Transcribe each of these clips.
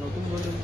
নতুন বলুন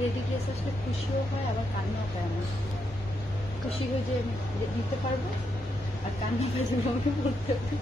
ready dress আসলে খুশিও হয় আবার কান্নাও পায় আমার। খুশি হয়ে যে দিতে পারবো আর কান্না পায় যে আমাকে বলতে হবে।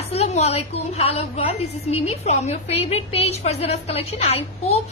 Assalamualaikum, hello everyone, this is Mimi from your favorite page Farzanas Collection. I hope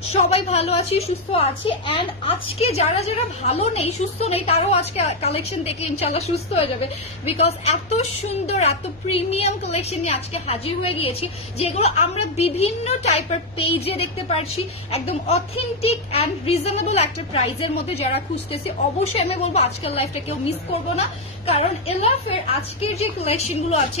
সবাই ভালো আছি, সুস্থ আছি। এন্ড আজকে যারা যারা ভালো নেই, সুস্থ নেই, তারাও আজকে কালেকশন দেখে ইনশাআল্লাহ সুস্থ হয়ে যাবে। বিকজ এত সুন্দর, এত প্রিমিয়াম কালেকশন নিয়ে আজকে হাজির হয়ে গিয়েছি, যেগুলো আমরা বিভিন্ন টাইপের পেজে দেখতে পারছি, একদম অথেন্টিক অ্যান্ড রিজনেবল একটা প্রাইসের মধ্যে যারা খুঁজতেছি, অবশ্যই আমি বলবো আজকের লাইফটা কেউ মিস করবো না। কারণ এলএফের আজকের যে কালেকশন গুলো আছে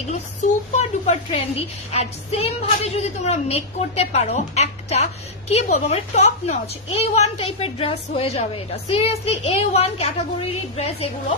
এগুলো সুপার ডুপার ট্রেন্ডি। আর সেম ভাবে যদি তোমরা মেক করতে পারো, একটা কি বলবো মানে টপ নচ A1 টাইপের ড্রেস হয়ে যাবে। এটা সিরিয়াসলি A1 ক্যাটাগরির ড্রেস এগুলো।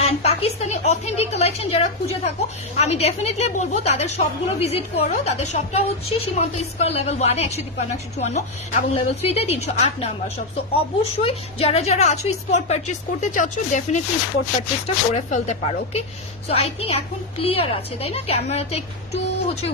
অ্যান্ড পাকিস্তানি অথেন্টিক কালেকশন যারা খুঁজে থাকো, আমি ডেফিনেটলি বলবো তাদের সবগুলো ভিজিট করো। তাদের সবটা হচ্ছে সীমান্ত স্কয়ার লেভেল 1 153 154 এবং লেভেল 3 তে 308 নাম্বার সব। তো অবশ্যই যারা যারা আছো স্পট পারচেজ করতে চাচ্ছ, ডেফিনেটলি স্পট পারচেজটা করে ফেলতে পারো। ওকে, সো আই থিঙ্ক এখন ক্লিয়ার আছে, তাই না? ক্যামেরাটা একটু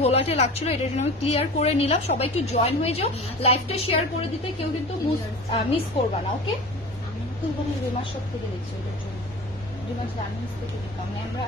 ঘোলাটে লাগছিল, এটার জন্য আমি ক্লিয়ার করে নিলাম। সবাই একটু জয়েন হয়ে যাও, লাইভটা শেয়ার করে দিতে কেউ কিন্তু মিস করবা না। ওকে, আমি রিমার শপ থেকে দেখছি, ওদের জন্য রিমার গার্মেন্টস থেকে দিতাম। আমরা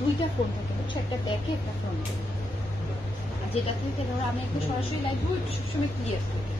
দুইটা ফোন থাকে, একটা ব্যাকে একটা ফ্রন্টে, যেটা থেকে ধরো আমি একটু সরাসরি লাইভ একটু সবসময় ক্লিয়ার করি।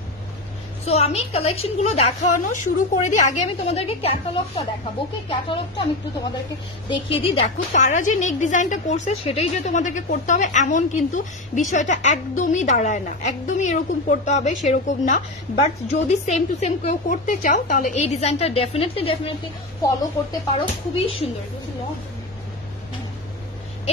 সো আমি কালেকশন গুলো দেখানো শুরু করে দিই। আগে আমি তোমাদেরকে ক্যাটালগটা দেখাবো। ওকে, ক্যাটালগটা আমি একটু তোমাদেরকে দেখিয়ে দিই। দেখো, তারা যে নেক ডিজাইনটা করছে সেটাই যে তোমাদেরকে করতে হবে এমন কিন্তু বিষয়টা একদমই দাঁড়ায় না। একদমই এরকম করতে হবে সেরকম না। বাট যদি সেম টু সেম কেউ করতে চাও, তাহলে এই ডিজাইনটা ডেফিনেটলি ফলো করতে পারো। খুবই সুন্দর।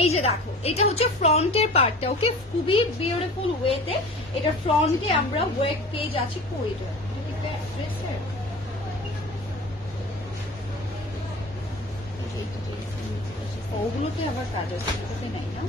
এই যে দেখো, এটা হচ্ছে ফ্রন্টের পার্টটা। ওকে, খুবই বিউটিফুল ওয়েতে এটা ফ্রন্টে আমরা ওয়েট পেজ আছে করিডোর। ওগুলোতে আবার কাজ আছে, ওটাতে নাই না।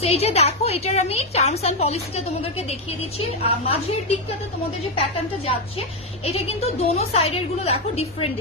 তো এই যে দেখো, এটার আমি টার্মস অ্যান্ড পলিসিটা তোমাদেরকে দেখিয়ে দিচ্ছি। মাঝের দিকটাতে তোমাদের যে প্যাটার্নটা যাচ্ছে, এটা কিন্তু দোনো সাইডের গুলো দেখো ডিফারেন্ট।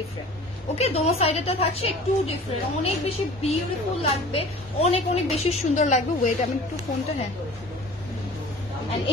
ওকে, দোনো সাইডেটা থাকছে একটু ডিফারেন্ট, অনেক বেশি বিউটিফুল লাগবে, অনেক বেশি সুন্দর লাগবে। ওয়েট, আমি একটু ফোনটা হ্যাঁ করে দেবো।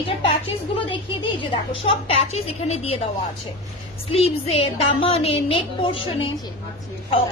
এটার প্যাচেস গুলো দেখিয়ে দিই। যে দেখো, সব প্যাচেস এখানে দিয়ে দেওয়া আছে, স্লিভসে, দামানে, নেক পোর্শনে।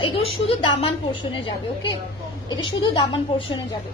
এগুলো শুধু দামান পোর্শনে যাবে। ওকে, এটা শুধু দামান পোর্শনে যাবে।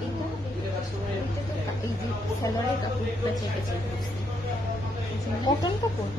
কটন কাপড়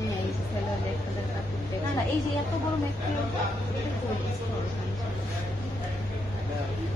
না, এই যে এত বড়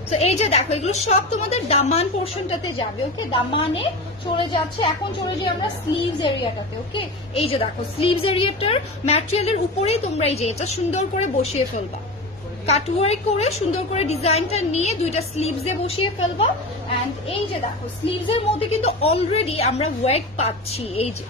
তো এই যে দেখো, এগুলো সব তোমাদের দামান পোর্শনটাতে যাবে। ওকে, দামানে চলে যাচ্ছে। এখন চলে যাই আমরা স্লিভস এরিয়াটাতে। ওকে, এই যে দেখো, স্লিভস এরিয়াটার ম্যাটেরিয়ালের উপরেই তোমরা এই যে এটা সুন্দর করে বসিয়ে ফেলবা, কাটওয়ার্ক করে সুন্দর করে ডিজাইনটা নিয়ে দুইটা স্লিভসে বসিয়ে ফেলবা। এন্ড এই যে দেখো, স্লিভস এর মধ্যে কিন্তু অলরেডি আমরা ওয়ার্ক পাচ্ছি। এই যে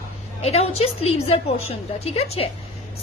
এটা হচ্ছে স্লিভস এর পোর্শনটা, ঠিক আছে?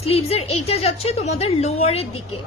স্লিভস এর এইটা যাচ্ছে তোমাদের লোয়ারের দিকে।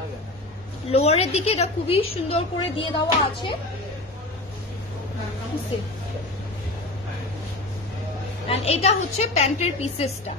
এটা খুবই সুন্দর করে দিয়ে দেওয়া আছে। এটা হচ্ছে প্যান্টের পিসেসটা।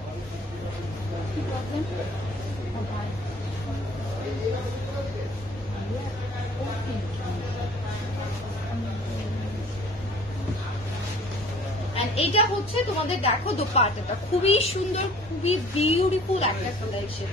এটা হচ্ছে তোমাদের দেখো দোপাট্টাটা, খুবই সুন্দর, খুবই বিউটিফুল একটা কালেকশন।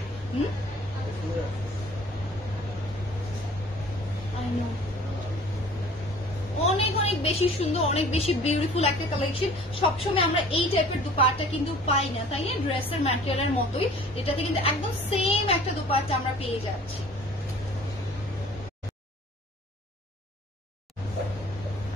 অনেক বেশি সুন্দর, অনেক বেশি বিউটিফুল একটা কালেকশন। সবসময় আমরা এই টাইপের দোপাট্টা কিন্তু পাই না, তাই না? ড্রেসের ম্যাটেরিয়ালের মতোই এটাতে কিন্তু একদম সেম একটা দোপাট্টা আমরা পেয়ে যাচ্ছি।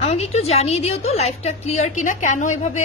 আমাকে একটু জানিয়ে দিও তো লাইফটা ক্লিয়ার কিনা, কেন এভাবে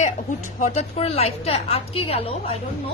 হঠাৎ করে লাইফটা আটকে গেল, আই ডোন্ট নো।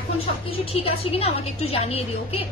এখন সবকিছু ঠিক আছে কিনা আমাকে একটু জানিয়ে দিও। ওকে,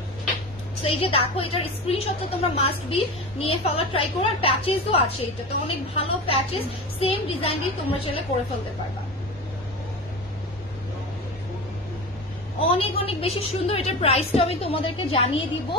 তো এই যে দেখো, এটার স্ক্রিনশটটা তোমরা মাস্ট বি নিয়ে ফেলা ট্রাই করো। আর প্যাচেসও আছে, এটা তো অনেক ভালো প্যাচেস, সেম ডিজাইন দিয়ে তোমরা চাইলে করে ফেলতে পারবা। অনেক অনেক বেশি সুন্দর। এটার প্রাইসটা আমি তোমাদেরকে জানিয়ে দিব।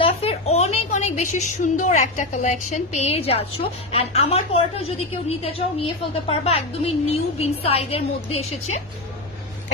লাফের অনেক অনেক বেশি সুন্দর একটা কালেকশন পেয়ে যাচ্ছ। এন্ড আমার পরাটা যদি কেউ নিতে চাও নিয়ে ফেলতে পারবা, একদমই নিউ বিন সাইজের মধ্যে এসেছে।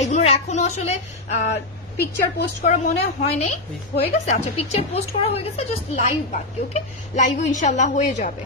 এগুলোর এখনো আসলে পিকচার পোস্ট করা মনে হয় নাই, হয়ে গেছে। আচ্ছা, পিকচার পোস্ট করা হয়ে গেছে, জাস্ট লাইভ বাকি। ওকে, লাইভও ইনশাল্লাহ হয়ে যাবে।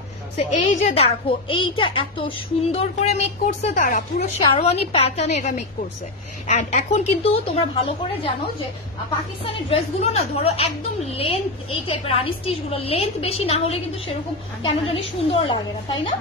এই যে দেখো, এইটা এত সুন্দর করে মেক করছে তারা, পুরো শারওয়ানি প্যাটার্নে এটা মেক করছে। এন্ড এখন কিন্তু তোমরা ভালো করে জানো যে পাকিস্তানি ড্রেসগুলো না, ধরো একদম লেন্থ, এই টাইপের আনস্টিচ গুলো লেন্থ বেশি না হলে কিন্তু সেরকম কেন জানি সুন্দর লাগে না, তাই না?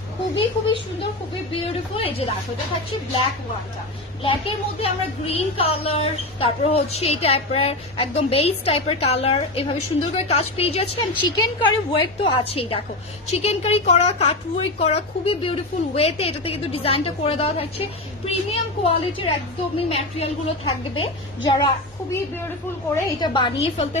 খুবই খুবই সুন্দর, খুবই বিউটিফুল। এই যে দেখো, এটা থাকছে ব্ল্যাক ওয়ানটা, ব্ল্যাক এর মধ্যে আমরা গ্রিন কালার, তারপর হচ্ছে এই টাইপের একদম বেস টাইপের কালার, এভাবে সুন্দর করে কাজ পেয়ে যাচ্ছে। চিকেন কারি ওয়ার্ক তো আছেই, দেখো চিকেন কারি করা, কাট ওয়ার্ক করা, খুবই বিউটিফুল ওয়েতে এটাতে কিন্তু ডিজাইনটা করে দেওয়া থাকছে। প্রিমিয়াম কোয়ালিটির একদমই ম্যাটেরিয়াল গুলো থাকবে, যারা খুবই বিউটিফুল করে এটা বানিয়ে ফেলতে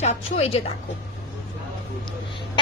চাচ্ছ। এই যে দেখো,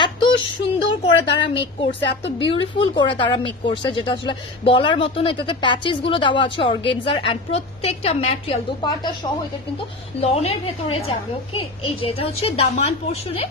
এত সুন্দর করে তারা মেক করছে, এত বিউটিফুল করে তারা মেক করছে, যেটা আসলে বলার মতো না। এটাতে প্যাচেস গুলো দেওয়া আছে অর্গেনজার, এন্ড প্রত্যেকটা ম্যাটেরিয়াল দোপাট্টা সহ এটা কিন্তু লনের ভেতরে যাবে। ওকে, এই যে এটা হচ্ছে দামান পোর্শনে,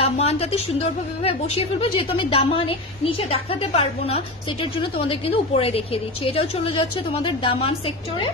দামানটাতে সুন্দরভাবে বসিয়ে ফেলবো। যেহেতু আমি দামানে নিচে দেখাতে পারবো না, সেটার জন্য তোমাদের কিন্তু উপরে দেখিয়ে দিচ্ছি। এটাও চলে যাচ্ছে তোমাদের দামান সেক্টরে,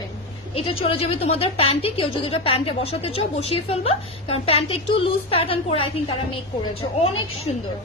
এটা চলে যাবে তোমাদের প্যান্টে। কেউ যদি এটা প্যান্টে বসাতে চাও বসিয়ে ফেলবা, কারণ প্যান্টে একটু লুজ প্যাটার্ন করে আই থিঙ্ক তারা মেক করেছে, অনেক সুন্দর।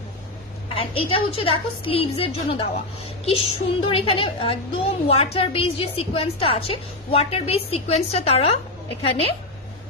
এন্ড এটা হচ্ছে দেখো স্লিভস এর জন্য দেওয়া, কি সুন্দর। এখানে একদম ওয়াটার বেস যে সিকোয়েন্সটা আছে, ওয়াটার বেস সিকোয়েন্সটা তারা এখানে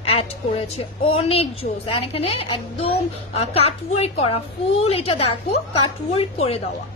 অ্যাড করেছে, অনেক জোস। এন্ড এখানে একদম কাটওয়ার্ক করা ফুল, এটা দেখো কাটওয়ার্ক করে দেওয়া।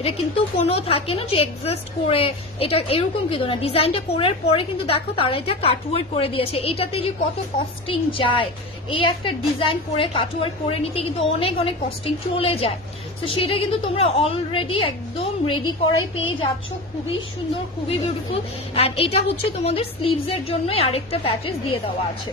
এটা কিন্তু কোনো থাকে না যে এক্সাস্ট করে এটা এরকম কিন্তু না, ডিজাইনটা করার পরে কিন্তু দেখো তারা এটা কাটওয়ার্ক করে দিয়েছে। এটাতে যে কত কস্টিং যায়, এই একটা ডিজাইন করে কাটওয়ার্ক করে নিতে কিন্তু অনেক অনেক কস্টিং চলে যায়। তো সেটা কিন্তু তোমরা অলরেডি একদম রেডি করাই পেয়ে যাচ্ছ, খুবই সুন্দর, খুবই বিউটিফুল। আর এটা হচ্ছে তোমাদের স্লিভস এর জন্যই আরেকটা প্যাচেস দিয়ে দেওয়া আছে।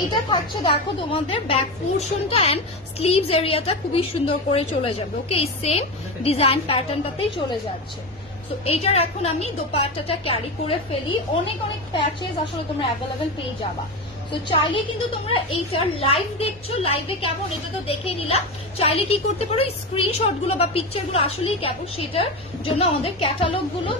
এইটা থাকছে দেখো তোমাদের ব্যাক পোর্শনটা এন্ড স্লিভস এরিয়াটা খুবই সুন্দর করে চলে যাবে। ওকে, এই সেম ডিজাইন প্যাটার্নটাতেই চলে যাচ্ছে। সো এইটার এখন আমি দোপাট্টাটা ক্যারি করে ফেলি। অনেক অনেক প্যাচেস আসলে তোমরা অ্যাভেলেবেল পেয়ে যাবা। তো চাইলে কিন্তু তোমরা এইটার লাইভ দেখছো, লাইভে কেমন এটা তো দেখে নিলাম। চাইলে কি করতে পারো, স্ক্রিনশট গুলো বা পিকচার গুলো আসলেই কেমন সেটার জন্য আমাদের ক্যাটালগ গুলো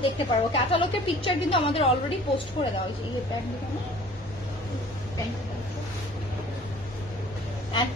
দেখতে পারবো। ক্যাটালগের পিকচার কিন্তু আমাদের অলরেডি পোস্ট করে দেওয়া হয়েছে।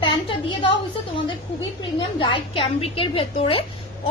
প্যান্টটা দিয়ে দেওয়া হয়েছে তোমাদের খুবই প্রিমিয়াম ডাইট ক্যামব্রিকের ভেতরে,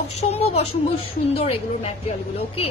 অসম্ভব অসম্ভব সুন্দর এগুলো ম্যাটেরিয়াল গুলো। ওকে,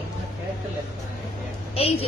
এই যে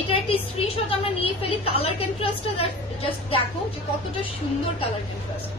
এটা একটা স্ক্রিনশট আমরা নিয়ে ফেলি। কালার কন্ট্রাস্টটা জাস্ট দেখো যে কতটা সুন্দর কালার কন্ট্রাস্ট।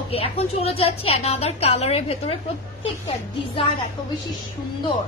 ওকে, এখন চলে যাচ্ছে অ্যানাদার কালারের ভেতরে। প্রত্যেকটা ডিজাইন এত বেশি সুন্দর,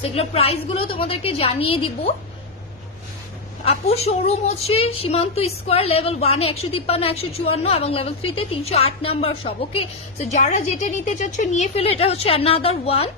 সেগুলো প্রাইস গুলো তোমাদেরকে জানিয়ে দিব। আপু শোরুম হচ্ছে সীমান্ত স্কোয়ার, লেভেল 1 153 154 এবং লেভেল 3 তে 308 নাম্বার সব। ওকে, তো যারা যেটা নিতে চাচ্ছ নিয়ে ফেলো। এটা হচ্ছে অ্যানাদার ওয়ান,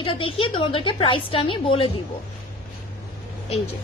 এটা দেখিয়ে তোমাদেরকে প্রাইসটা আমি বলে দিব। এই যে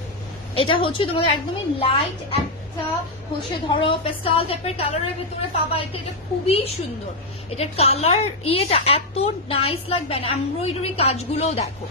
এটা হচ্ছে তোমাদের একদমই লাইট একটা হচ্ছে ধরো পেস্টাল টাইপের কালারের ভেতরে পাবা। এটা খুবই সুন্দর, এটার কালার ইয়েটা এত নাইস লাগবে না। এমব্রয়ডারি কাজগুলোও দেখো,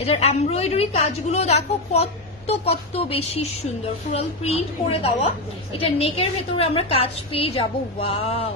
এটার এমব্রয়ডারি কাজগুলো দেখো কত বেশি সুন্দর, ফুল প্রিন্ট করে দেওয়া। এটা নেকের ভেতরে আমরা কাজ পেয়ে যাবো। ওয়াও,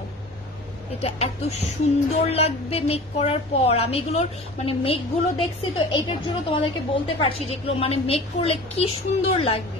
এটা এত সুন্দর লাগবে মেক করার পর। আমি এগুলোর মানে মেক গুলো দেখছি, তো এটার জন্য তোমাদেরকে বলতে পারছি যেগুলো মানে মেক করলে কি সুন্দর লাগবে,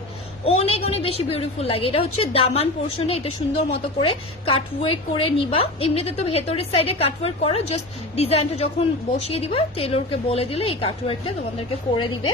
অনেক অনেক বেশি বিউটিফুল লাগে। এটা হচ্ছে দামান পোর্শনে, এটা সুন্দর মতো করে কাটওয়ার্ক করে নিবা। এমনিতে তো ভেতরের সাইডে কাটওয়ার্ক করা, জাস্ট ডিজাইনটা যখন বসিয়ে দিবা টেলরকে বলে দিলে এই কাটওয়ার্কটা তোমাদেরকে করে দিবে।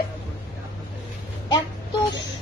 এত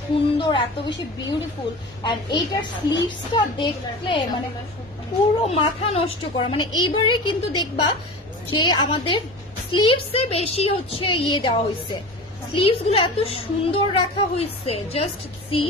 সুন্দর, এত বেশি বিউটিফুল। আর এইটার স্লিভসটা দেখলে মানে পুরো মাথা নষ্ট করা। মানে এইবারে কিন্তু দেখবা যে আমাদের স্লিভসে বেশি হচ্ছে ইয়ে দেওয়া হয়েছে, স্লিভস গুলো এত সুন্দর রাখা হয়েছে, জাস্ট সি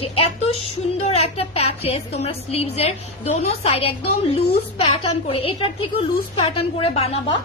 যে এত সুন্দর একটা প্যাচেস তোমরা স্লিভস এর দোনো সাইড একদম লুজ প্যাটার্ন করে, এটার থেকেও লুজ প্যাটার্ন করে বানাবা,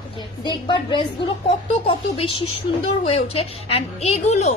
দেখবা ড্রেস গুলো কত কত বেশি সুন্দর হয়ে ওঠে। এন্ড এগুলো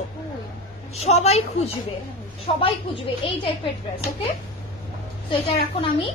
সবাই খুঁজবে, সবাই খুঁজবে এই টাইপের ড্রেস। ওকে, তো এটার এখন আমি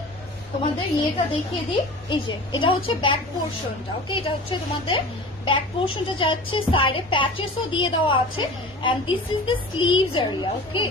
তোমাদের ইয়েটা দেখিয়ে দিই। এই যে এটা হচ্ছে ব্যাক পোর্শনটা। ওকে, এটা হচ্ছে তোমাদের ব্যাক পোর্শনটা যাচ্ছে, সাইডে প্যাচেসও দিয়ে দেওয়া আছে। And this is the sleeves area. Okay,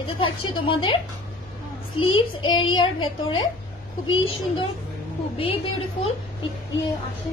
এটা থাকছে তোমাদের স্লিভস এরিয়ার ভেতরে, খুবই সুন্দর, খুবই বিউটিফুল। ইয়ে আসে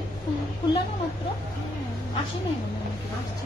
খুললাম না মাত্র, আসে নাই আসছে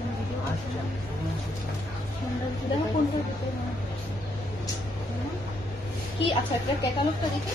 কি। আচ্ছা, একটা ক্যাটালগটা দেখি।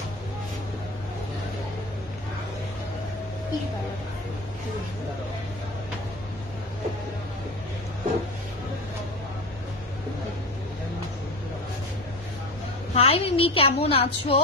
হাই মিমি, কেমন আছো?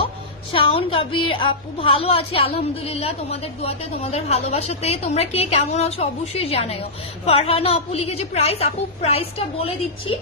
শাওন কবির আপু, ভালো আছি আলহামদুলিল্লাহ, তোমাদের দোয়াতে তোমাদের ভালোবাসাতে। তোমরা কে কেমন আছো অবশ্যই জানাও। ফারহানা আপু লিখেছে প্রাইস, আপু প্রাইসটা বলে দিচ্ছি।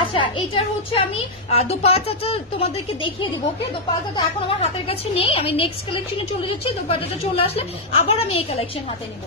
আচ্ছা, এটার হচ্ছে আমি দোপাট্টাটা তোমাদেরকে দেখিয়ে দিব। ওকে, দোপাট্টাটা এখন আমার হাতের কাছে নেই, আমি নেক্সট কালেকশনে চলে যাচ্ছি। দোপাট্টাটা চলে আসলে আবার আমি এই কালেকশন হাতে নিব,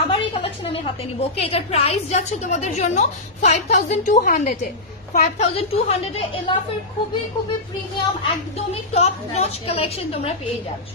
আবার এই কালেকশন আমি হাতে নিব। ওকে, এটার প্রাইস যাচ্ছে তোমাদের জন্য 5200 এ। 5200 এ এলাফের খুবই খুবই প্রিমিয়াম, একদমই টপ নচ কালেকশন তোমরা পেয়ে যাচ্ছ।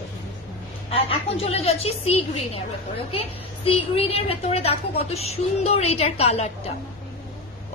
এখন চলে যাচ্ছি সি গ্রিন এর ভেতরে। ওকে, সি গ্রিন এর ভেতরে দেখো কত সুন্দর এইটার কালারটা।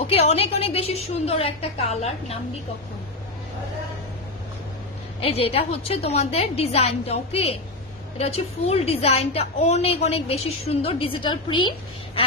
ওকে, অনেক অনেক বেশি সুন্দর একটা কালার। নামবি কখন? এই যে এটা হচ্ছে তোমাদের ডিজাইনটা। ওকে, এটা হচ্ছে ফুল ডিজাইনটা, অনেক অনেক বেশি সুন্দর, digital print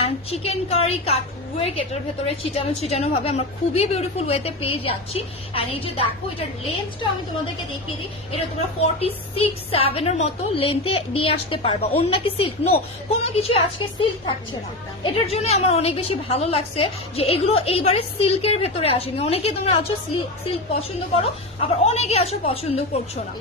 and chikankari cut work এটার ভেতরে ছিটানো ছিটানো ভাবে আমরা খুবই বিউটিফুল ওয়েতে পেয়ে যাচ্ছি। এন্ড এই যে দেখো এটার লেন্থটা আমি তোমাদেরকে দেখিয়ে দিই, এটা তোমরা 46-7 এর মতো লেন্থে নিয়ে আসতে পারবা। অন্য কি সিল্ক নো, কোনো কিছু আজকে সিল্ক থাকছে না। এটার জন্য আমার অনেক বেশি ভালো লাগছে যে এগুলো এইবারে সিল্কের ভেতরে আসেনি। অনেকে তোমরা আছো সিল্ক পছন্দ করো, আবার অনেকে আছো পছন্দ করছো না।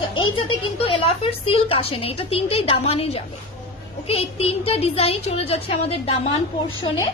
তো এইটাতে কিন্তু এলাফের সিল্ক আসেনি, এটা তিনটেই দামানে যাবে। ওকে, এই তিনটা ডিজাইন চলে যাচ্ছে আমাদের দামান পোর্শনে।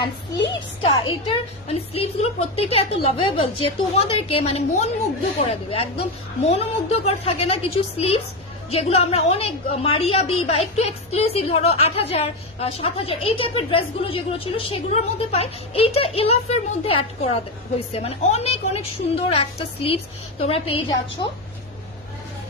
এন্ড স্লিভসটা, এটার মানে স্লিভস গুলো প্রত্যেকটা এত লাভেবল যে তোমাদেরকে মানে মন মুগ্ধ করে দেবে, একদম মনোমুগ্ধকর থাকে না কিছু স্লিভস যেগুলো আমরা অনেক মারিয়াবি বা একটু এক্সক্লুসিভ, ধরো 8000-7000 এই টাইপের ড্রেস গুলো যেগুলো ছিল সেগুলোর মধ্যে পাই, এইটা এলাফের মধ্যে অ্যাড করা হয়েছে। মানে অনেক অনেক সুন্দর একটা স্লিভস তোমরা পেয়ে যাচ্ছ।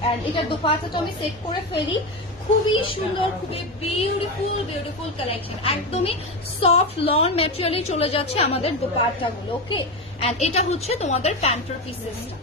এন্ড এটার দোপাট্টাটা আমি সেট করে ফেলি, খুবই সুন্দর, খুবই বিউটিফুল বিউটিফুল কালেকশন, একদমই সফট লন ম্যাটেরিয়ালে চলে যাচ্ছে আমাদের দোপাট্টা গুলো। ওকে, এন্ড এটা হচ্ছে তোমাদের প্যান্টার পিসেসটা,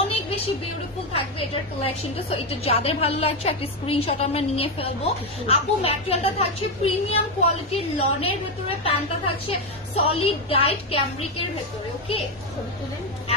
অনেক বেশি বিউটিফুল থাকবে এটার কালেকশনটা। সো এটা যাদের ভালো লাগছে একটা স্ক্রিনশট আমরা নিয়ে ফেলবো। আপু ম্যাটেরিয়ালটা থাকছে প্রিমিয়াম কোয়ালিটির লনের ভেতরে, প্যান্টটা থাকছে সলিড গাইড ক্যামব্রিকের ভেতরে। ওকে,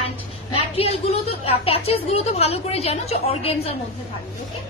এন্ড ম্যাটেরিয়াল গুলো তো প্যাচেস গুলো তো ভালো করে জানো যে অর্গানজার মধ্যে থাকবে। ওকে,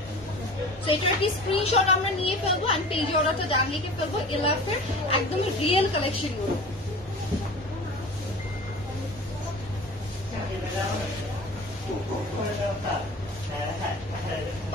তো এটার একটি স্ক্রিনশট আমরা নিয়ে ফেলবো এন্ড পেজ অর্ডারটা দাম লিখে ফেলবো। এলাফের একদমই রিয়েল কালেকশন গুলো।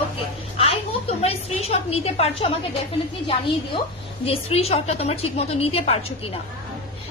ওকে, আই হোপ তোমরা স্ক্রিনশট নিতে পারছো, আমাকে ডেফিনেটলি জানিয়ে দিও যে স্ক্রিনশটটা তোমরা ঠিক মতো নিতে পারছো কিনা।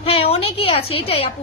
হ্যাঁ, অনেকেই আছে, এটাই আপু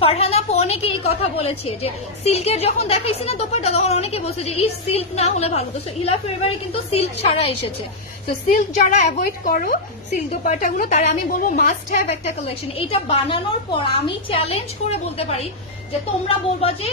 ফারহানা আপু অনেকে এই কথা বলেছে যে সিল্কের যখন দেখাইছি না দোপাট্টা, তখন অনেকে বলছে যে এই সিল্ক না হলে ভালো। তো ইলাফের এবারে কিন্তু সিল্ক ছাড়া এসেছে। তো সিল্ক যারা অ্যাভয়েড করো সিল্ক দোপাট্টা গুলো, তারা আমি বলবো মাস্ট হ্যাভ একটা কালেকশন। এটা বানানোর পর আমি চ্যালেঞ্জ করে বলতে পারি যে তোমরা বলবা যে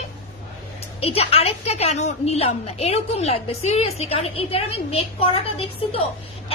এটা আরেকটা কেন নিলাম না, এরকম লাগবে সিরিয়াসলি। কারণ এটার আমি মেক করাটা দেখছি তো,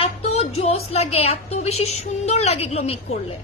এত জোস লাগে, এত বেশি সুন্দর লাগে এগুলো মেক করলে।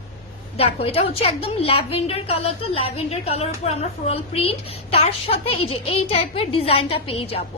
দেখো এটা হচ্ছে একদম ল্যাভেন্ডার কালারটা, ল্যাভেন্ডার কালার উপর আমরা ফ্লোরাল প্রিন্ট, তার সাথে এই যে এই টাইপের ডিজাইনটা পেয়ে যাব।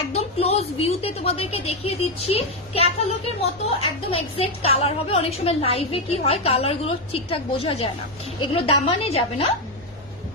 একদম ক্লোজ ভিউতে তোমাদেরকে দেখিয়ে দিচ্ছি, ক্যাটালগের মতো একদম এক্সাক্ট কালার হবে। অনেক সময় লাইভে কি হয় কালার গুলো ঠিকঠাক বোঝা যায় না, এগুলো দামানে যাবে না।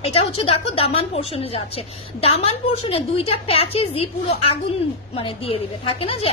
এটা হচ্ছে দেখো দামান পোর্শনে যাচ্ছে, দামান পোর্শনে দুইটা প্যাচেসই পুরো আগুন মানে দিয়ে দিবে, থাকে না যে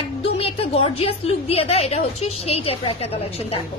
একদমই একটা গর্জিয়াস লুক দিয়ে দেয়, এটা হচ্ছে সেই টাইপের একটা কালেকশন। দেখো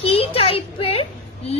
কি টাইপের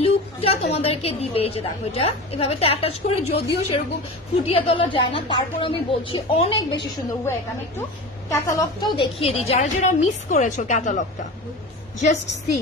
লুকটা তোমাদেরকে দিবে। এই যে দেখো এটা এভাবে অ্যাটাচ করে, যদিও সেরকম ফুটিয়ে তোলা যায় না, তারপর আমি বলছি অনেক বেশি সুন্দর। ওয়েট, আমি একটু ক্যাটালগটাও দেখিয়ে দিই, যারা যারা মিস করেছো ক্যাটালগটা, জাস্ট সি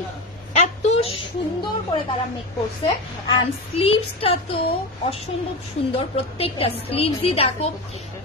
এত সুন্দর করে তারা মেক করছে। অ্যান্ড স্লিভসটা তো অসম্ভব সুন্দর, প্রত্যেকটা স্লিভসই দেখো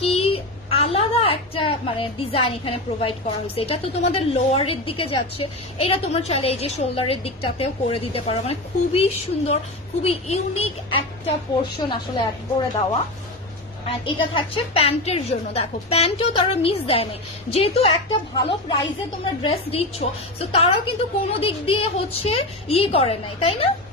কি আলাদা একটা মানে ডিজাইন এখানে প্রোভাইড করা হয়েছে। এটা তো তোমাদের লোয়ারের দিকে যাচ্ছে, এটা তোমরা চাইলে এই যে শোল্ডারের দিকটাতেও করে দিতে পারো, মানে খুবই সুন্দর, খুবই ইউনিক একটা পোর্শন আসলে অ্যাড করে দেওয়া। এটা থাকছে প্যান্টের জন্য। দেখো প্যান্টেও তারা মিস দেয় না, যেহেতু একটা ভালো প্রাইসে তোমরা ড্রেস দিচ্ছ, তো তারাও কিন্তু কোনো দিক দিয়ে হচ্ছে করে নাই, তাই না,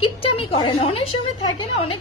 কিপটামি করে না। অনেক সময় থাকে না, অনেক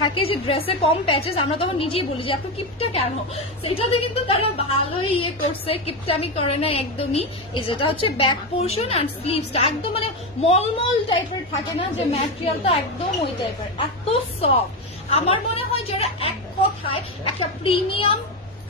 থাকে যে ড্রেসে কম প্যাচেস, আমরা তখন নিজেই বলি যে এত কিপটা কেন, সেটাতে কিন্তু তারা ভালোই করছে, কিপটামি করে না একদমই। এই যেটা হচ্ছে ব্যাক পোর্শন আর স্লিভসটা একদম মানে মলমল টাইপের থাকে না, যে ম্যাটেরিয়ালটা একদম ওই টাইপের, এত সফট। আমার মনে হয় যারা এক কথায় একটা প্রিমিয়াম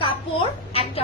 কাপড়, একটা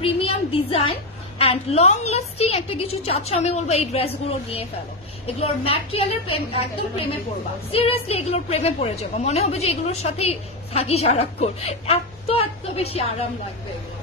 premium design and long lasting একটা কিছু চাচ্ছ, আমি বলবো এই ড্রেসগুলো নিয়ে ফেলো। এগুলোর ম্যাটেরিয়ালের একদম প্রেমে পড়বা, সিরিয়াসলি এগুলোর প্রেমে পড়ে যাবো, মনে হবে যে এগুলোর সাথেই থাকি সারাক্ষণ, এত এত বেশি আরাম লাগবে এগুলো।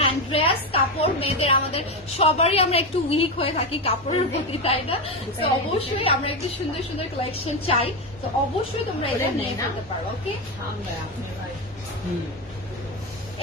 অ্যান্ড ড্রেস কাপড় মেয়েদের আমাদের সবারই আমরা একটু উইক হয়ে থাকি কাপড়ের প্রতি, তাই না? তো অবশ্যই আমরা একটু সুন্দর সুন্দর কালেকশন চাই, তো অবশ্যই তোমরা এটা নিয়ে নিতে পারো। ওকে,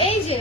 এই যে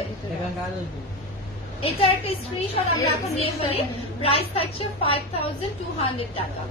এটা একটা স্ক্রিনশট আমরা এখন নিয়ে ফেলি। প্রাইস থাকছে 5200 টাকা।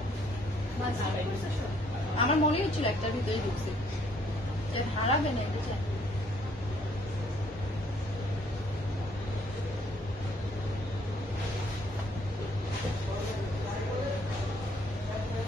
আমার মনে হচ্ছিল একটার ভিতরে ঢুকছে, হারাবে না বুঝলেন।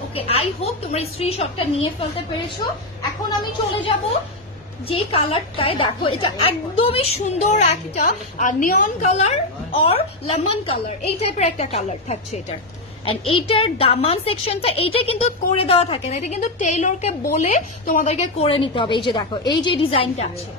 ওকে, আই হোপ তোমরা স্ক্রিনশটটা নিয়ে ফেলতে পেরেছো। এখন আমি চলে যাব যে কালারটায়, দেখো এটা একদমই সুন্দর একটা নিয়ন কালার অর লেমন কালার, এই টাইপের একটা কালার থাকছে এটার। এন্ড এইটার দামান সেকশনটা এইটা কিন্তু করে দেওয়া থাকে না, এটা কিন্তু টেইলরকে বলে তোমাদেরকে করে নিতে হবে। এই যে দেখো এই যে ডিজাইনটা আছে,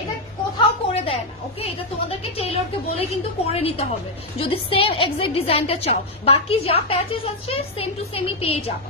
এটা কোথাও করে দেয় না। ওকে, এটা তোমাদেরকে টেইলরকে বলে কিন্তু করে নিতে হবে যদি সেম এক্সাক্ট ডিজাইনটা চাও। বাকি যা প্যাচেস আছে সেম টু সেমই পেয়ে যাবে।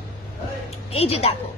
এই যে দেখো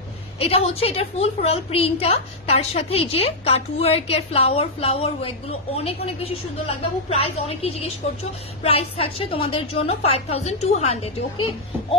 এটা হচ্ছে এটার ফুল ফ্লোরাল প্রিন্টটা, তার সাথে এই যে কাটওয়ার্কের ফ্লাওয়ার ওয়ার্ক গুলো অনেক অনেক বেশি সুন্দর লাগবে। এবং প্রাইস অনেকেই জিজ্ঞেস করছো, প্রাইস থাকছে তোমাদের জন্য 5200। ওকে,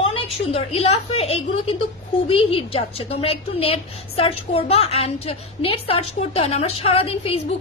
অনেক সুন্দর। ইলাফের এইগুলো কিন্তু খুবই হিট যাচ্ছে, তোমরা একটু নেট সার্চ করবা। অ্যান্ড নেট সার্চ করতে হয় না, আমরা সারাদিন ফেসবুক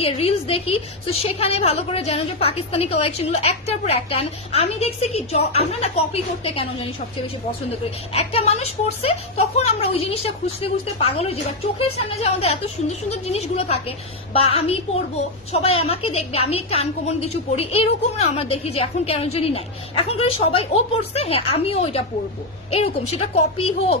রিলস দেখি, তো সেখানে ভালো করে জানো যে পাকিস্তানি কালেকশন গুলো একটার পর একটা। আমি দেখছি কি আমরা না কপি করতে কেন জানি সবচেয়ে বেশি পছন্দ করি, একটা মানুষ করছে তখন আমরা ওই জিনিসটা খুঁজতে খুঁজতে পাগল হয়ে যাবে। চোখের সামনে যে আমাদের এত সুন্দর সুন্দর জিনিসগুলো থাকে, বা আমি পরবো সবাই আমাকে দেখবে আমি একটা আনকমন কিছু পড়ি, এরকম না আমরা দেখি যে এখন কেন জানি নাই, এখন করে সবাই ও পড়ছে, হ্যাঁ আমিও ওইটা পরবো, এরকম। সেটা কপি হোক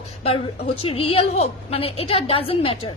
বা হচ্ছে রিয়েল হোক, মানে এটা ডাজন্ট ম্যাটার।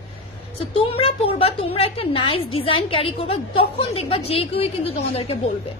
তো তোমরা পড়বা, তোমরা একটা নাইস ডিজাইন ক্যারি করবা, তখন দেখবা যে কেউই কিন্তু তোমাদেরকে বলবে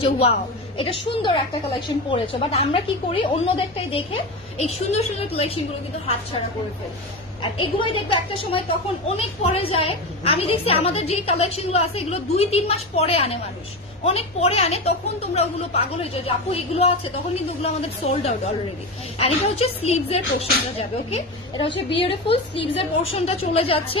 যে ওয়াও এটা সুন্দর একটা কালেকশন পড়েছো। বাট আমরা কি করি, অন্যদেরটাই দেখে এই সুন্দর সুন্দর কালেকশন গুলো কিন্তু হাতছাড়া করে ফেলি। আর এগুলোই দেখবে একটা সময় তখন অনেক পরে যায়। আমি দেখছি আমাদের যে কালেকশন গুলো আছে এগুলো 2-3 মাস পরে আনে মানুষ, অনেক পরে আনে, তখন তোমরা ওগুলো পাগল হয়ে যাও যে আপু এগুলো আছে, তখন কিন্তু ওগুলো আমাদের সোল্ড আউট অলরেডি। আর এটা হচ্ছে স্লিভস এর পোর্শনটা যাবে। ওকে, এটা হচ্ছে বিউটিফুল স্লিভস এর পোর্শনটা চলে যাচ্ছে।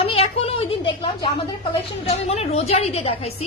আমি এখনো ওই দিন দেখলাম যে আমাদের কালেকশনটা আমি মনে রোজার ঈদে দেখাইছি,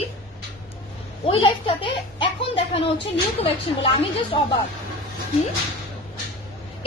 ওই লাইফটাতে এখন দেখানো হচ্ছে নিউ কালেকশন বলে, আমি জাস্ট অবাক।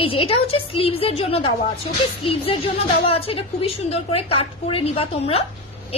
এই যে এটা হচ্ছে স্লিভস এর জন্য দেওয়া আছে। ওকে, স্লিভস এর জন্য দেওয়া আছে, এটা খুবই সুন্দর করে কাট করে নিবা তোমরা।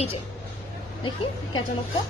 এই যে দেখি ক্যাটালগটা,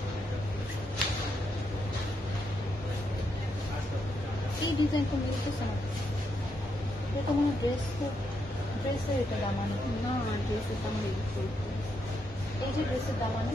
এই ডিজাইন তো মিলতেছে না, এটা মনে ড্রেসের এটা দামানে না, ড্রেসের দামানে এই যে ড্রেসের দামানে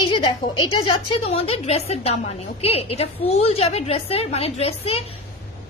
এই যে দেখো এটা যাচ্ছে তোমাদের ড্রেসের দামানে। ওকে, এটা ফুল যাবে ড্রেসের, মানে ড্রেসে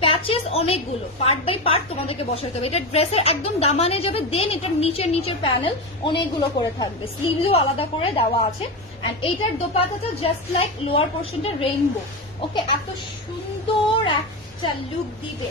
প্যাচেস অনেকগুলো, পার্ট বাই পার্ট তোমাদেরকে বসাতে হবে। এটা ড্রেসের একদম দামানে যাবে, দেন এটার নিচের প্যানেল অনেকগুলো করে থাকবে, স্লিভসও আলাদা করে দেওয়া আছে। এন্ড এইটার দোপাট্টাটা জাস্ট লাইক লোয়ার পোর্শনটা রেইনবো। ওকে, এত সুন্দর একটা লুক দিবে।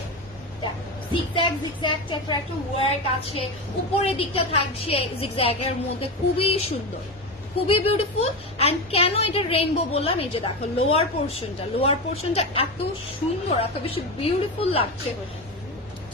জিগজ্যাগ টাইপের একটা ওয়ার্ক আছে, উপরের দিকটা থাকছে জিগজ্যাগের মধ্যে, খুবই সুন্দর। খুবই বিউটিফুল। অ্যান্ড কেন এটা রেইনবো বললাম, এই যে দেখো লোয়ার পোর্শনটা এত সুন্দর, এত বেশি বিউটিফুল লাগছে।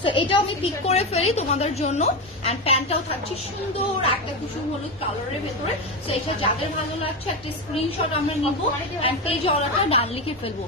সো এটাও আমি পিক করে ফেলি তোমাদের জন্য। অ্যান্ড প্যান্টটাও থাকছে সুন্দর একটা কুসুম হলুদ কালারের ভেতরে। সো এটা যাদের ভালো লাগছে একটা স্ক্রিনশট আমরা নিব অ্যান্ড পেজে অর্ডারটা ডান লিখে ফেলবো।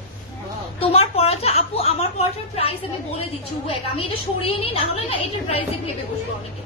তোমার পড়াটা আপু, আমার পড়াটার প্রাইস আমি বলে দিচ্ছি, ওয়েট আমি এটা সরিয়ে নিই, না হলে না এটার প্রাইসে ভেবে বসবো অনেকে।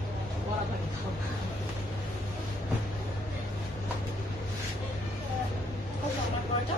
আমার পড়াটা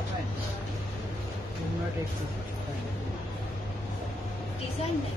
ডিজাইন নেই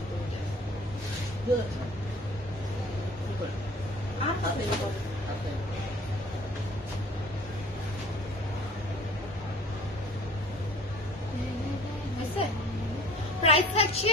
প্রাইস থাকছে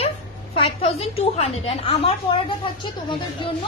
5200 এন্ড আমার পড়াটা থাকছে তোমাদের জন্য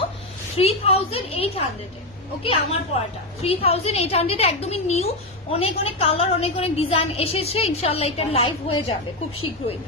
3800 এ। ওকে, আমার পড়াটা 3800 একদমই নিউ, অনেক অনেক কালার, অনেক অনেক ডিজাইন এসেছে। ইনশাআল্লাহ এটা লাইভ হয়ে যাবে খুব শীঘ্রই,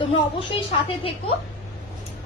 তোমরা অবশ্যই সাথে থেকো,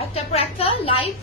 একটা পর একটা লাইভ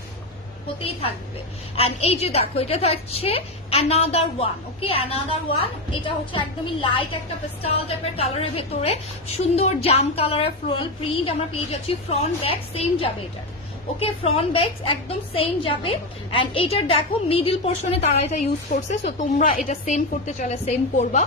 হতেই থাকবে। এন্ড এই যে দেখো এটা থাকছে অ্যানাদার ওয়ান। ওকে, অ্যানাদার ওয়ান, এটা হচ্ছে একদমই লাইট একটা পেস্টাল টাইপের কালারের ভেতরে সুন্দর জাম কালারের ফ্লোরাল প্রিন্ট আমরা পেয়ে যাচ্ছি। ফ্রন্ট ব্যাক সেম যাবে এটা। ওকে, ফ্রন্ট ব্যাক একদম সেম যাবে। এন্ড এইটার দেখো মিডল পোর্শনে তারা এটা ইউজ করছে, সো তোমরা এটা সেম করতে চাইলে সেম করবা,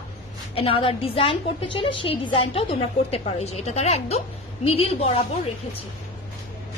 অ্যানাদার ডিজাইন করতে চাইলে সেই ডিজাইনটাও তোমরা করতে পারো। এই যে এটা তারা একদম মিডল বরাবর রেখেছে।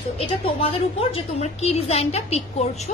তো এটা তোমাদের উপর যে তোমরা কি ডিজাইনটা পিক করছো,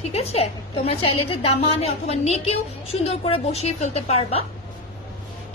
ঠিক আছে? তোমরা চাইলে এটা দামানে অথবা নেকেও সুন্দর করে বসিয়ে ফেলতে পারবা।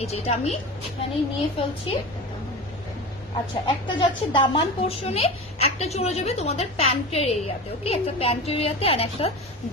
এই যে এটা আমি এখানে নিয়ে ফেলছি। আচ্ছা, একটা যাচ্ছে দামান পোর্শনে, একটা চলে যাবে তোমাদের প্যান্টের এরিয়াতে। ওকে, একটা প্যান্টের এরিয়াতে আর একটা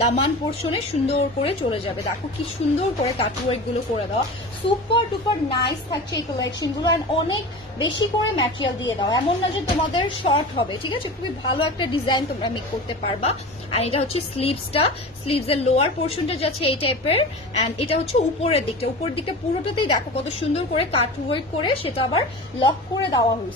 দামান পোর্শনে সুন্দর করে চলে যাবে। দেখো কি সুন্দর করে কাটওয়ার্ক গুলো করে দেওয়া, সুপার ডুপার নাইস থাকছে এই কালেকশন গুলো। অনেক বেশি করে ম্যাটেরিয়াল দিয়ে দাও, এমন না যে তোমাদের শর্ট হবে, ঠিক আছে? খুবই ভালো একটা ডিজাইন তোমরা মেক করতে পারবা। আর এটা হচ্ছে স্লিভসটা, স্লিভসের লোয়ার পোর্শনটা যাচ্ছে এই টাইপের। এন্ড এটা হচ্ছে উপরের দিকটা পুরোটাতেই দেখো কত সুন্দর করে কাটওয়ার্ক করে সেটা আবার লক করে দেওয়া হয়েছে।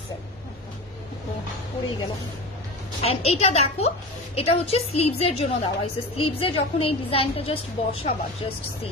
পড়েই গেল। এন্ড এটা দেখো, এটা হচ্ছে স্লিভস এর জন্য দেওয়া হয়েছে। স্লিভস এ যখন এই ডিজাইনটা জাস্ট বসাবা, জাস্ট সি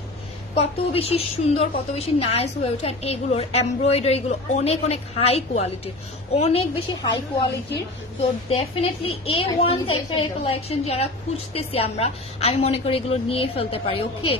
কত বেশি সুন্দর, কত বেশি নাইস হয়ে ওঠে। এইগুলোর এমব্রয়ডারি গুলো অনেক অনেক হাই কোয়ালিটির, অনেক বেশি হাই কোয়ালিটির। তো ডেফিনেটলি A1 টাইপের এই কালেকশন যারা খুঁজতেছি আমরা, আমি মনে করি এগুলো নিয়ে ফেলতে পারি। ওকে,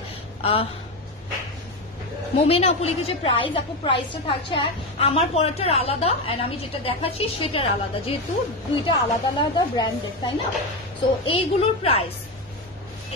মোমেনা আপু লিখেছে প্রাইস, আপু প্রাইসটা থাকছে আমার পড়াটার আলাদা এন্ড আমি যেটা দেখাচ্ছি সেটার আলাদা, যেহেতু দুইটা আলাদা আলাদা ব্র্যান্ডের, তাই না? তো এইগুলোর প্রাইস,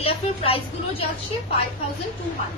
এলাফের প্রাইস গুলো যাচ্ছে 5200।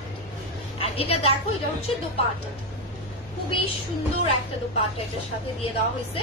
আর এটা দেখো, এটা হচ্ছে দোপাট্টা, খুবই সুন্দর একটা দোপাট্টা এটার সাথে দিয়ে দেওয়া হয়েছে।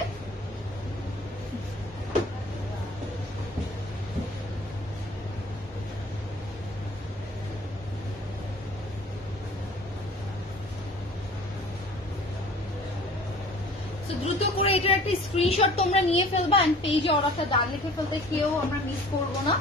দ্রুত করে এটার একটা স্ক্রিনশট তোমরা নিয়ে ফেলবা এন্ড পেজে অর্ডারটা ডান লিখে ফেলতে কেউ আমরা মিস করবো না।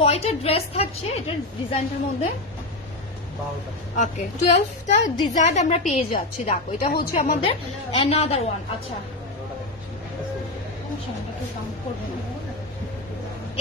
কয়টা ড্রেস থাকছে এটার ডিজাইনটার মধ্যে? ওকে, 12টা ডিজাইন আমরা পেয়ে যাচ্ছি। দেখো এটা হচ্ছে আমাদের অ্যানাদার ওয়ান। আচ্ছা,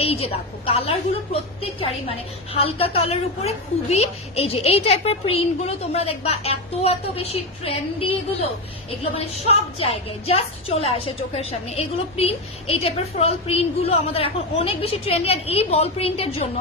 এই যে দেখো কালার গুলো প্রত্যেকটারই মানে হালকা কালার উপরে খুবই, এই যে এই টাইপের প্রিন্ট গুলো তোমরা দেখবা এত এত বেশি ট্রেন্ডি, এগুলো মানে সব জায়গায় জাস্ট চলে আসে চোখের সামনে। এগুলো প্রিন্ট, এই টাইপের ফ্লোরাল প্রিন্ট গুলো আমাদের এখন অনেক বেশি ট্রেন্ডি। আর এই বল প্রিন্টের জন্য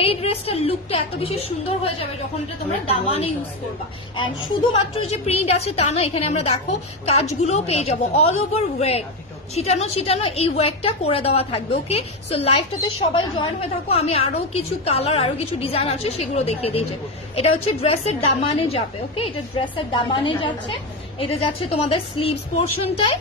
এই ড্রেসটার লুকটা এত বেশি সুন্দর হয়ে যাবে যখন এটা তোমরা দামানে ইউজ করবা। এন্ড শুধুমাত্র যে প্রিন্ট আছে তা না, এখানে আমরা দেখো কাজগুলোও পেয়ে যাবো অল ওভার ওয়ার্ক, ছিটানো ছিটানো এই ওয়ার্কটা করে দেওয়া থাকবে। ওকে, সো লাইভটাতে সবাই জয়েন হয়ে থাকো। আমি আরো কিছু কালার, আরো কিছু ডিজাইন আছে সেগুলো দেখিয়ে দিয়েছি। এটা হচ্ছে ড্রেসের দামানে যাবে। ওকে, এটা ড্রেসের দামানে যাচ্ছে। এটা যাচ্ছে তোমাদের স্লিভস পোর্শনটায়,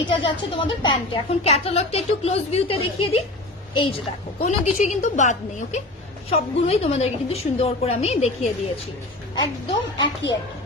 এটা যাচ্ছে তোমাদের প্যান্টে। এখন ক্যাটালগটা একটু ক্লোজ ভিউতে দেখিয়ে দিই। এই যে দেখো কোনো কিছুই কিন্তু বাদ নেই। ওকে, সবগুলোই তোমাদেরকে কিন্তু সুন্দর করে আমি দেখিয়ে দিয়েছি, একদম একই একই।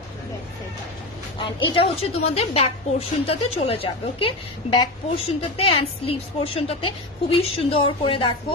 এটা হচ্ছে তোমাদের ব্যাক পোর্শনটাতে চলে যাবে। ওকে, ব্যাক পোর্শনটাতে এন্ড স্লিভস পোর্শনটাতে খুবই সুন্দর করে দেখো।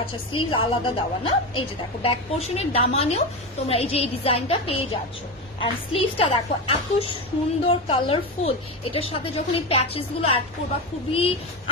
আচ্ছা, স্লিভস আলাদা দেওয়া না, এই যে দেখো ব্যাক পোর্শনের দামানেও তোমরা এই যে এই ডিজাইনটা পেয়ে যাচ্ছ। এন্ড স্লিভসটা দেখো এত সুন্দর কালারফুল, এটার সাথে যখন এই প্যাচেস গুলো অ্যাড করবা খুবই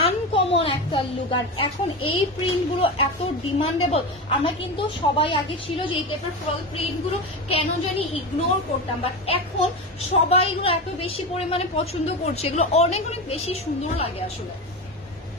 আনকমন একটা লুক। আর এখন এই প্রিন্ট গুলো এত ডিমান্ডেবল, আমরা কিন্তু সবাই আগে ছিল যে এই টাইপের ফ্লোরাল প্রিন্ট গুলো কেন জানি ইগনোর করতাম, বাট এখন সবাই এগুলো এত বেশি পরিমাণে পছন্দ করছে, এগুলো অনেক অনেক বেশি সুন্দর লাগে আসলে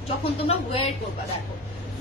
যখন তোমরা ওয়্যার করবা। দেখো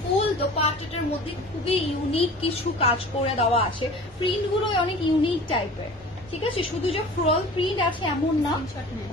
ফুল দোপাট্টাটার মধ্যে খুবই ইউনিক কিছু কাজ করে দেওয়া আছে, প্রিন্ট গুলো অনেক ইউনিক টাইপের, ঠিক আছে? শুধু যে ফ্লোরাল প্রিন্ট আছে এমন না,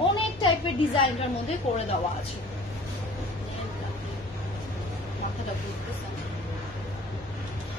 অনেক টাইপের ডিজাইনটার মধ্যে করে দেওয়া আছে।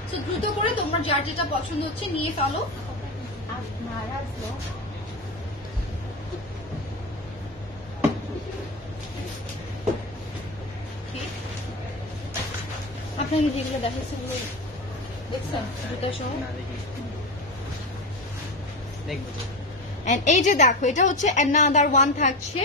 তো দ্রুত করে তোমার যার যেটা পছন্দ হচ্ছে নিয়ে ফেলো। আপনাকে যেগুলো দেখাচ্ছে দেখছেন জুতা সহ। এই যে দেখো এটা হচ্ছে another one থাকছে,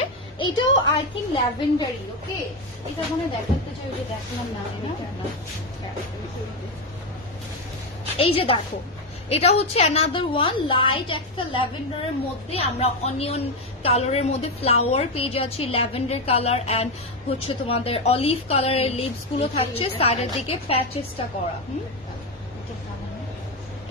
এটাও আই থিঙ্ক ল্যাভেন্ডারি। ওকে, এটা মানে দেখাতে চাই, যে দেখলাম না। এই যে দেখো এটা হচ্ছে another one লাইট একটা ল্যাভেন্ডারের মধ্যে, আমরা অনিয়ন কালারের মধ্যে ফ্লাওয়ার পেয়ে যাচ্ছি, ল্যাভেন্ডার কালার এন্ড হচ্ছে তোমাদের অলিভ কালারের লিভস গুলো থাকছে, সাইডের দিকে প্যাচেসটা করা।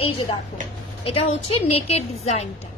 এই যে দেখো এটা হচ্ছে নেকের ডিজাইনটা,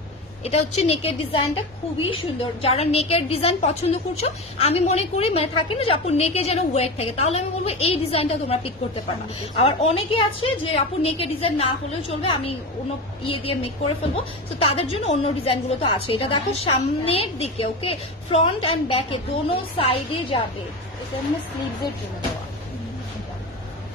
এটা হচ্ছে নেকের ডিজাইনটা খুবই সুন্দর। যারা নেকের ডিজাইন পছন্দ করছো, আমি মনে করি থাকে না যে আপু নেকে যেন ওয়েট থাকে, তাহলে আমি বলবো এই ডিজাইনটা তোমরা পিক করতে পারো। আবার অনেকে আছে যে আপু নেকের ডিজাইন না হলেও চলবে, আমি অন্য ইয়ে দিয়ে মেক করে ফেলবো, তো তাদের জন্য অন্য ডিজাইন গুলো তো আছে। এটা দেখো সামনের দিকে, ওকে, ফ্রন্ট অ্যান্ড ব্যাকে দোনো সাইডে যাবে, এটা মানে স্লিভস এর জন্য দেওয়া।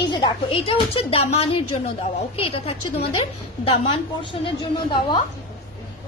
এই যে দেখো এটা হচ্ছে দামানের জন্য দেওয়া। ওকে, এটা থাকছে তোমাদের দামান পোর্শনের জন্য দেওয়া,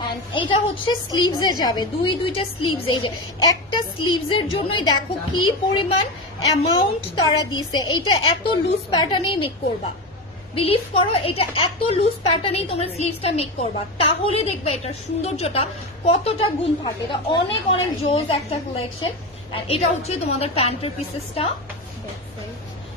এন্ড এটা হচ্ছে স্লিভস এ যাবে, দুইটা স্লিভস। এই যে একটা স্লিভস এর জন্যই দেখো কি পরিমাণ অ্যামাউন্ট তারা দিয়েছে। এটা এত লুজ প্যাটার্নেই মেক করবা, বিলিভ করো, এটা এত লুজ প্যাটার্নেই তোমরা স্লিভসটা মেক করবা, তাহলে দেখবে এটার সৌন্দর্যটা কতটা গুণ থাকে। এটা অনেক অনেক জোস একটা কালেকশন। এটা হচ্ছে তোমাদের প্যান্টের পিসেসটা,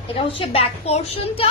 এটা হচ্ছে ব্যাক পোর্শনটা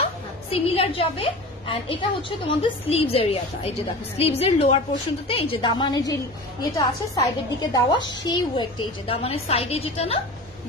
সিমিলার যাবে, এন্ড এটা হচ্ছে তোমাদের স্লিভস এরিয়াটা। এই যে দেখো স্লিভস এর লোয়ার পোর্শনটাতে এই যে দামানের যে ইয়েটা আছে সাইডের দিকে দেওয়া, সেই ওয়ার্কটা, এই যে দামানের সাইডে যেটা না,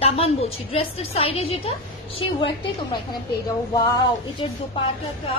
দামান বলছি, ড্রেসের সাইডে যেটা, সেই ওয়ার্কটাই তোমরা এখানে পেয়ে যাবো। ওয়াও, এটার দোপাট্টাটা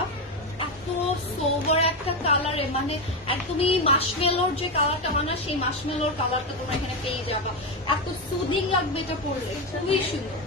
এত সোভার একটা কালারে, মানে একদমই মাশমেলোর যে কালারটা মানে সেই মাশমেলোর কালারটা তোমরা এখানে পেয়ে যাবা। এত সুদিং লাগবে এটা পরলে, খুবই সুন্দর।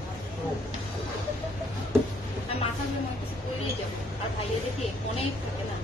মাথা কিছু করেই যাবো, আর ভাইয়া দেখি অনেক থাকে না,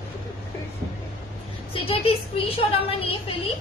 সেটা একটি স্ক্রিনশট আমরা নিয়ে ফেলি।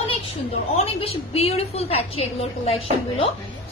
অনেক সুন্দর, অনেক বেশি বিউটিফুল থাকছে এগুলোর কালেকশন গুলো,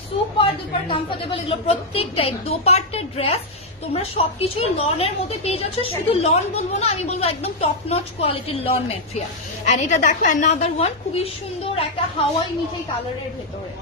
সুপার ডুপার কমফোর্টেবল এগুলো প্রত্যেকটাই। দোপাট্টা ড্রেস তোমরা সবকিছুই লনের মধ্যে পেয়ে যাচ্ছ, শুধু লন বলবো না, আমি বলবো একদম টপ নচ কোয়ালিটির লন ম্যাটেরিয়াল। এন্ড এটা দেখো অ্যানাদার ওয়ান, খুবই সুন্দর একটা হাওয়াই মিঠাই কালারের ভেতরে,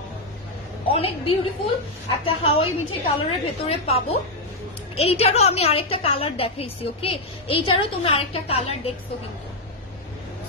অনেক বিউটিফুল একটা হাওয়াই মিঠাই কালারের ভেতরে পাবো। এইটারও আমি আরেকটা কালার দেখাইছি। ওকে, এইটারও তোমরা আরেকটা কালার দেখছো, কিন্তু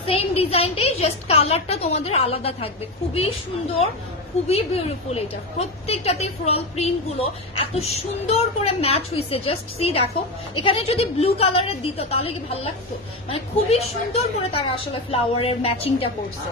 সেম ডিজাইনটাই, জাস্ট কালারটা তোমাদের আলাদা থাকবে। খুবই সুন্দর, খুবই বিউটিফুল। এটা প্রত্যেকটাতেই ফ্লোরাল প্রিন্ট গুলো এত সুন্দর করে ম্যাচ হয়েছে, জাস্ট সি দেখো, এখানে যদি ব্লু কালারের দিত তাহলে কি ভালো লাগতো, মানে খুবই সুন্দর করে তারা আসলে ফ্লাওয়ারের ম্যাচিংটা করছে,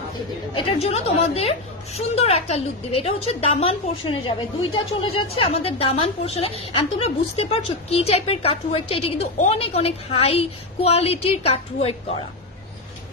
এটার জন্য তোমাদের সুন্দর একটা লুক দিবে। এটা হচ্ছে দামান পোর্শনে যাবে, দুইটা চলে যাচ্ছে আমাদের দামান পোর্শনে। আর তোমরা বুঝতে পারছো কি টাইপের কাটওয়ার্কটা, এটা কিন্তু অনেক অনেক হাই কোয়ালিটির কাটওয়ার্ক করা,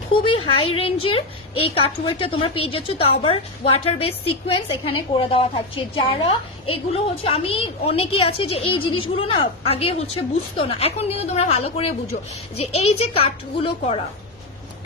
খুবই হাই রেঞ্জের এই কাটওয়ার্কটা তোমরা পেয়ে যাচ্ছ। তাও আবার ওয়াটার বেস সিকোয়েন্স এখানে করে দেওয়া থাকছে। যারা এগুলো হচ্ছে, আমি অনেকেই আছে যে এই জিনিসগুলো না আগে হচ্ছে বুঝতো না, এখন কিন্তু তোমরা ভালো করে বুঝো যে এই যে কাটগুলো করা,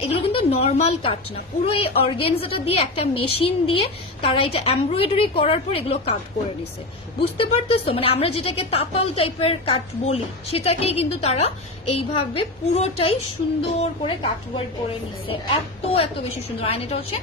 এগুলো কিন্তু নর্মাল কাট না, পুরো এই অর্গানজাটা দিয়ে একটা মেশিন দিয়ে তারা এটা এমব্রয়ডারি করার পর এগুলো কাট করে নিছে। বুঝতে পারতেছো, মানে আমরা যেটাকে তাতাল টাইপের কাট বলি সেটাকেই কিন্তু তারা এইভাবে পুরোটাই সুন্দর করে কাটওয়ার্ক করে নিছে, এত এত বেশি সুন্দর। আর এটা হচ্ছে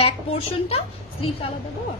ব্যাক পোর্শনটা, স্লিভ আলাদা দেবো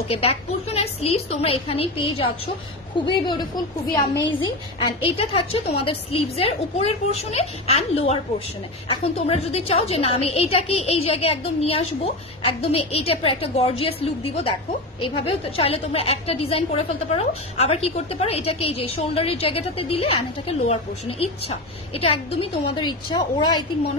ওকে, ব্যাক পোর্শন আর স্লিভস তোমরা এখানেই পেয়ে যাচ্ছ, খুবই বিউটিফুল, খুবই অ্যামেজিং। এন্ড এটা থাকছে তোমাদের স্লিভস এর উপরের পোর্শনে এন্ড লোয়ার পোর্শনে। এখন তোমরা যদি চাও যে না আমি এইটাকে এই জায়গায় একদম নিয়ে আসবো, একদম এই টাইপের একটা গর্জিয়াস লুক দিব, দেখো এইভাবেও চাইলে তোমরা একটা ডিজাইন করে ফেলতে পারো। আবার কি করতে পারো, এটাকে এই যে শোল্ডারের জায়গাটাতে দিলে এন্ড এটাকে লোয়ার পোর্শনে, ইচ্ছা, এটা একদমই তোমাদের ইচ্ছা। ওরা আই থিঙ্ক মনে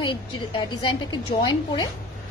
হয় এই ডিজাইনটাকে জয়েন করে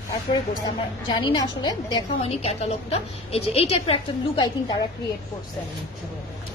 তারপরে করছে, আমরা জানি না, আসলে দেখা হয়নি ক্যাটালগটা। এই যে এই টাইপের একটা লুক আই থিঙ্ক তারা ক্রিয়েট করছে।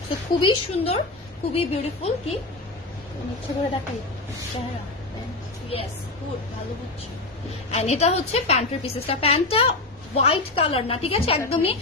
তো খুবই সুন্দর, খুবই বিউটিফুল। কি ইচ্ছে করে দেখাই চেহারা, ইয়েস গুড, ভালো বুঝছি। এন্ড এটা হচ্ছে প্যান্টের পিসেসটা, প্যান্টটা হোয়াইট কালার না, ঠিক আছে, একদমই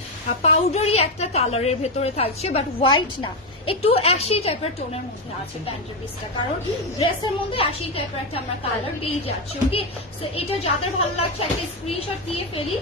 পাউডারি একটা কালারের ভেতরে থাকছে, বাট হোয়াইট না, একটু অ্যাশি টাইপের টোনের মধ্যে আছে প্যান্টের পিসটা, কারণ ড্রেসের মধ্যে অ্যাশি টাইপের একটা আমরা কালার পেয়ে যাচ্ছি। ওকে, সো এটা যাদের ভালো লাগছে একটা স্ক্রিনশট দিয়ে ফেলি।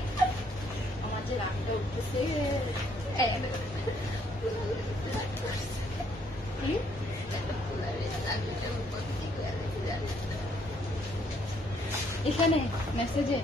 আমার যে রাগটা উঠতেছে, এখানে মেসেজে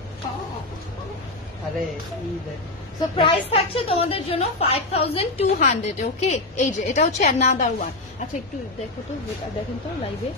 সো প্রাইস থাকছে তোমাদের জন্য 5200। ওকে, এই যে এটা হচ্ছে অ্যানাদার ওয়ান। আচ্ছা একটু দেখো তো, দেখেন তো লাইভে,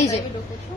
এই যে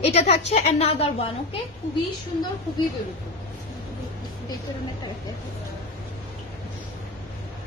এটা থাকছে অ্যানাদার ওয়ান। ওকে, খুবই সুন্দর, খুবই বিউটিফুল।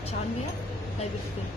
জানবিয়া লাইভে দেখেন,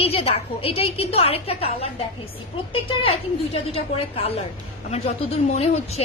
এই যে দেখো এটাই কিন্তু আরেকটা কালার দেখাইছি, প্রত্যেকটার আই থিঙ্ক দুইটা দুইটা করে কালার, আমার যতদূর মনে হচ্ছে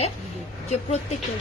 যে প্রত্যেকটা।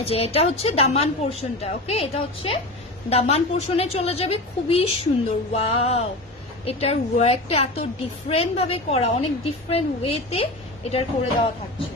এই যে এটা হচ্ছে দামান পোর্শনটা। ওকে, এটা হচ্ছে দামান পোর্শনে চলে যাবে, খুবই সুন্দর। ওয়াও, এটার ওয়ার্কটা এত ডিফারেন্ট ভাবে করা, অনেক ডিফারেন্ট ওয়েতে এটার করে দেওয়া থাকছে,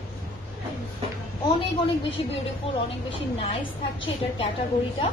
অনেক অনেক বেশি বিউটিফুল, অনেক বেশি নাইস থাকছে এটার ক্যাটাগরিটা।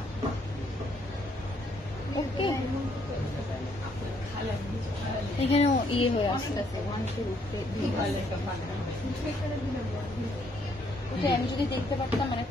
ওকে, এখানেও ইয়ে হয়ে আসছে, আমি যদি দেখতে পারতাম, মানে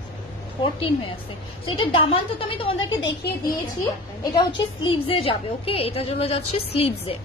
14 হয়ে আছে। তো এটা দামানটা তো আমি তোমাদেরকে দেখিয়ে দিয়েছি, এটা হচ্ছে স্লিভস এ যাবে। ওকে, এটা চলে যাচ্ছে স্লিভস এ,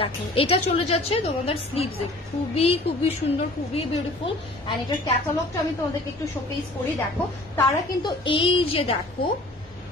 দেখো এটা চলে যাচ্ছে তোমাদের স্লিভস এ, খুবই খুবই সুন্দর, খুবই বিউটিফুল। এন্ড এটার ক্যাটালগটা আমি তোমাদেরকে একটু শোকেস করি। দেখো তারা কিন্তু এই যে দেখো,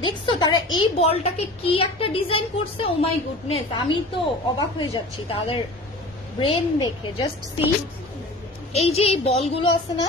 দেখছো তারা এই বলটাকে কি একটা ডিজাইন করছে, ও মাই গুডনেস, আমি তো অবাক হয়ে যাচ্ছি তাদের ব্রেন দেখে। জাস্ট সি, এই যে এই বলগুলো আছে না,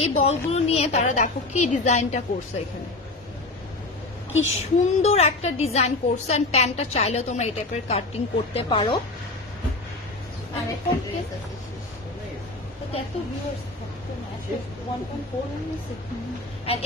এই বলগুলো নিয়ে তারা দেখো কি ডিজাইনটা করছে, এখানে কি সুন্দর একটা ডিজাইন করছে। এন্ড প্যান্টটা চাইলেও তোমরা এই টাইপের কাটিং করতে পারো।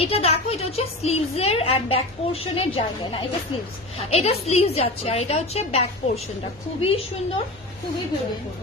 এটা দেখো, এটা হচ্ছে স্লিভস এর ব্যাক পোর্শনের জায়গা না, এটা স্লিভস, এটা স্লিভস যাচ্ছে, আর এটা হচ্ছে ব্যাক পোর্শনটা, খুবই সুন্দর, খুবই বিউটিফুল।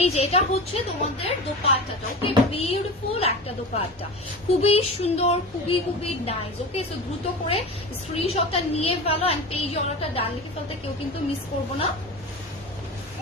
এই যে এটা হচ্ছে তোমাদের দোপাট্টাটা। ওকে, বিউটিফুল একটা দোপাট্টা, খুবই সুন্দর, খুবই খুবই নাইস। ওকে, সো দ্রুত করে স্ক্রিনশটটা নিয়ে ফেলো এন্ড পেজে অর্ডারটা ডান লিখে ফেলতে কেউ কিন্তু মিস করবো না,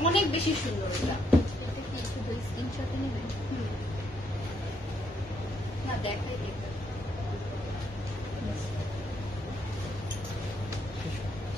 অনেক বেশি সুন্দর এটা। স্ক্রিনশটে নেবে না, দেখাই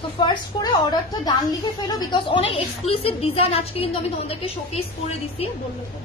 সো ফার্স্ট করে অর্ডারটা ডান লিখে ফেলো, বিকজ অনেক এক্সক্লুসিভ ডিজাইন আজকে কিন্তু আমি তোমাদেরকে শোকেস করে দিছি। বললো তো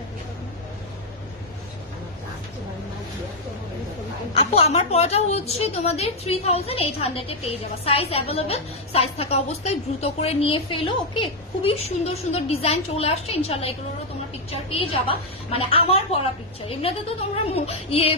আপু আমার পড়াটা হচ্ছে তোমাদের 3800 এ পেয়ে যাবা, সাইজ অ্যাভেলেবেল, সাইজ থাকা অবস্থায় দ্রুত করে নিয়ে ফেলো। ওকে, খুবই সুন্দর সুন্দর ডিজাইন চলে আসছে, ইনশাল্লাহ এগুলোরও তোমরা পিকচার পেয়ে যাবা, মানে আমার পড়া পিকচার। এমনিতে তো তোমরা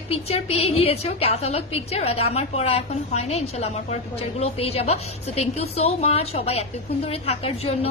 পিকচার পেয়ে গিয়েছো, ক্যাটালগ পিকচার, আর আমার পড়া এখন হয় না, ইনশাল্লাহ আমার পড়া পিকচার গুলো পেয়ে যাবা। So thank you so much সবাই এতক্ষণ ধরে থাকার জন্য,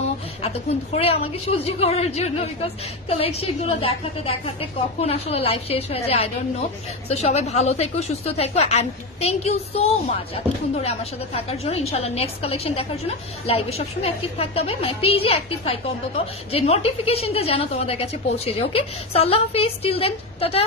এতক্ষণ ধরে আমাকে সহ্য করার জন্য, বিকজ কালেকশন গুলো দেখাতে দেখাতে কখন আসলে লাইভ শেষ হয়ে যায় আই ডোন্ট নো। তো সবাই ভালো থেকো, সুস্থ থেকো, and thank you so much এতক্ষণ ধরে আমার সাথে থাকার জন্য। ইনশাল্লাহ নেক্সট কালেকশন দেখার জন্য লাইভে সবসময় অ্যাক্টিভ থাকতে হবে, মানে পেজে অ্যাক্টিভ থাকো অন্তত, যে নোটিফিকেশনটা যেন তোমাদের কাছে পৌঁছে যায়। ওকে, সো আল্লাহ হাফিজ, টিল দেন, টাটা।